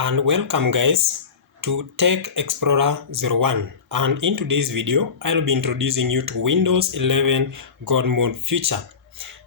And welcome guys to Tech Explorer 01, and in today's video I'll be introducing you to Windows 11 GodMode feature.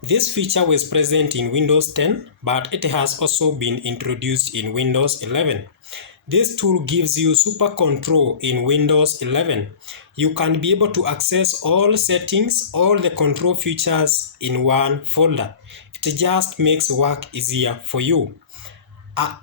This feature was present in Windows 10, but it has also been introduced in Windows 11. This tool gives you super control in Windows 11. You can be able to access all settings, all the control features in one folder. It just makes work easier for you.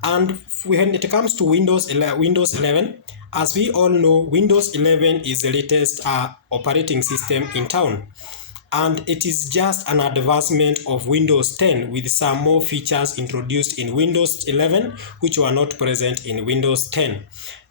And when it comes to Windows 11, as we all know, Windows 11 is the latest operating system in town. And it is just an advancement of Windows 10 with some more features introduced in Windows 11 which were not present in Windows 10.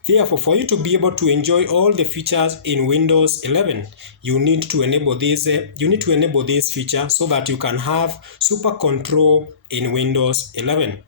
Therefore, for you to be able to enjoy all the features in Windows 11, you need to enable this feature so that you can have super control in Windows 11.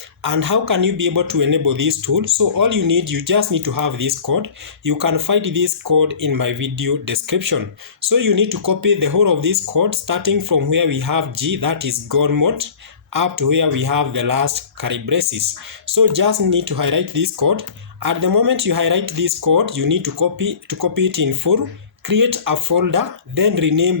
And how can you be able to enable this tool? So all you just need to have this code. You can find this code in my video description. So you need to copy the whole of this code starting from where we have G, that is GodMode, up to where we have the last curly braces. So just need to highlight this code. At the moment you highlight this code, you need to copy it in full, create a folder, then rename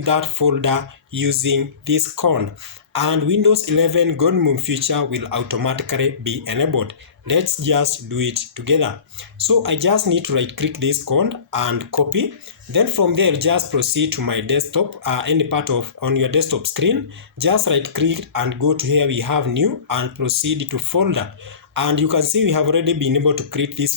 that folder using this code, and Windows 11 GodMode feature will automatically be enabled. Let's just do it together. So I just need to right click this code and copy. Then from there, just proceed to my desktop, any part of on your desktop screen. Just right click and go to here we have new and proceed to folder. And you can see we have already been able to create this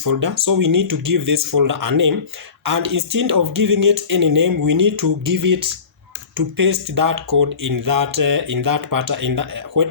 folder. So we need to give this folder a name. And instead of giving it any name, we need to give it to paste that code in that part.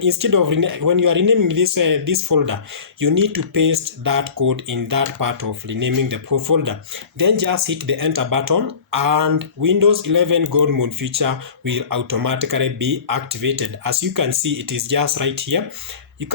Instead of when you are renaming this folder, you need to paste that code in that part of renaming the folder. Then just hit the enter button, and Windows 11 GodMode feature will automatically be activated. As you can see, it is just right here. It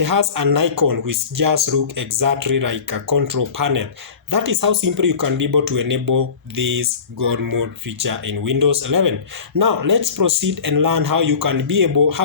has an icon which just looks exactly like a control panel. That is how simple you can be able to enable this GodMode feature in Windows 11. Now let's proceed and learn how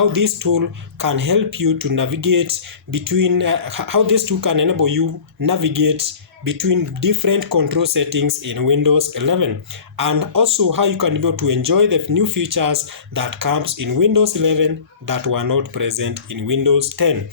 this tool can help you to navigate between how this tool can enable you navigate between different control settings in Windows 11, and also how you can be able to enjoy the new features that comes in Windows 11 that were not present in Windows 10.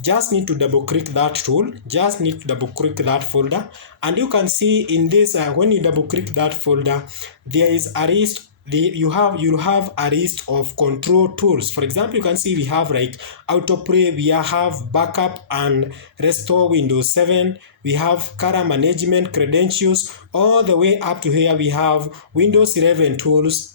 Just need to double click that tool, just need to double click that folder, and you can see in this when you double click that folder, there is a list. You have a list of control tools. For example, you can see we have like autoplay, we have backup and restore Windows 7, we have color management, credentials, all the way up to here we have Windows 11 tools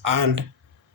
and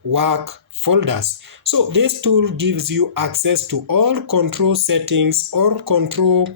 work folders. So this tool gives you access to all control settings or control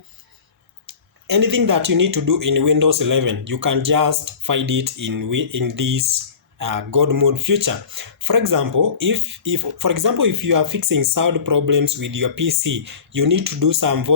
anything that you need to do in Windows 11. You can just find it in this GodMode feature. For example, if you are fixing sound problems with your PC, you need to do some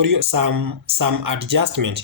adjustment.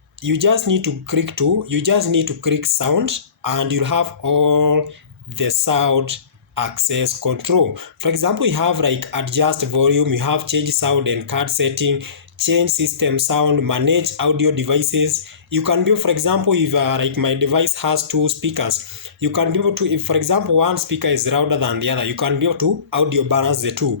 You just need to click sound, and you have all the sound access control. For example, you have like adjust volume, you have change sound and card setting, change system sound, manage audio devices. You can be, for example, if like my device has two speakers, you can be able to, if for example one speaker is louder than the other, you can be able to audio balance the two.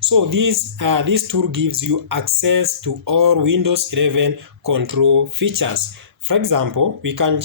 So this tool gives you access to all Windows 11 control features. For example, we can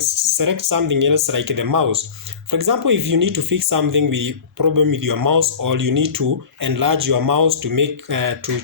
select something else like the mouse. For example, if you need to fix something with problem with your mouse, or you need to enlarge your mouse to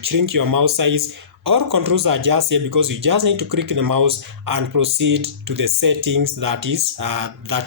shrink your mouse size, all controls are just here because you just need to click the mouse and proceed to the settings that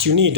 you need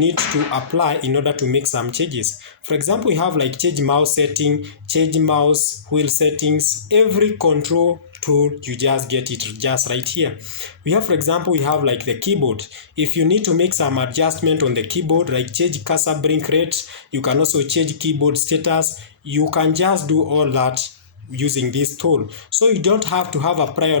to apply in order to make some changes. For example, we have like change mouse setting, change mouse wheel settings, every control tool, you just get it just right here. We have, for example, we have like the keyboard. If you need to make some adjustment on the keyboard, like change cursor blink rate, you can also change keyboard status. You can just do all that using this tool. So you don't have to have a prior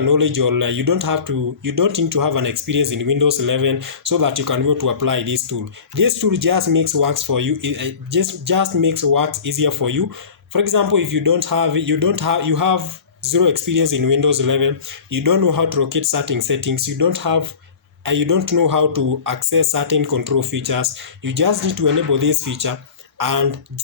knowledge, or you don't need to have an experience in Windows 11 so that you can be able to apply this tool. This tool just makes works for you. It just makes works easier for you. For example, if you have zero experience in Windows 11, you don't know how to locate certain settings, you don't know how to access certain control features, you just need to enable this feature, and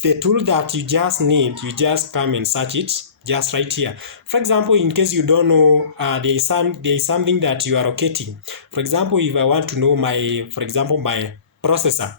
the tool that you just need, you just come and search it just right here. For example, in case you don't know, there is something that you are locating. For example, if I want to know my processor,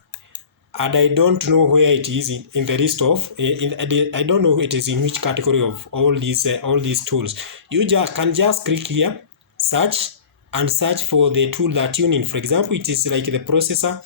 and I don't know where it is in the list of, I don't know it is in which category of all these tools. You can just click here, search, and search for the tool that you need. For example, it is like the processor.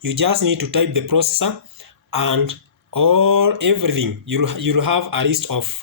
You just need to type the processor, and everything you'll have a list of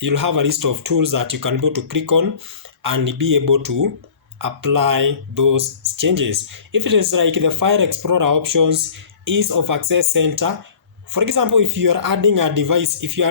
you'll have a list of tools that you can go to click on and be able to apply those changes. If it is like the File Explorer options, ease of access center. For example, if you are adding a device, if you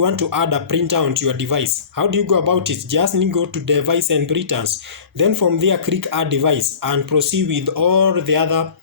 want to add a printer onto your device, how do you go about it? Just need to go to device and printers. Then from there, click add device and proceed with all the other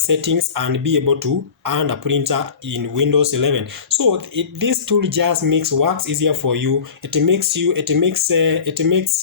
settings and be able to add a printer in Windows 11. So this tool just makes works easier for you. It makes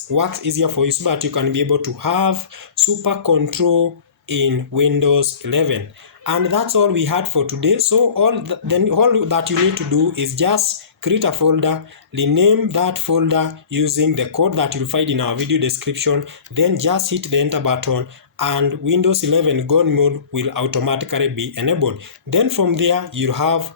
works easier for you so that you can be able to have super control in Windows 11. And that's all we had for today. So all that you need to do is just create a folder, rename that folder using the code that you'll find in our video description, then just hit the enter button and Windows 11 GodMode will automatically be enabled. Then from there, you'll have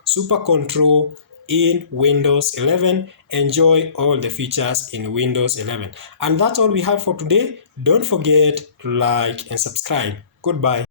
super control in Windows 11. Enjoy all the features in Windows 11. And that's all we have for today. Don't forget to like and subscribe. Goodbye.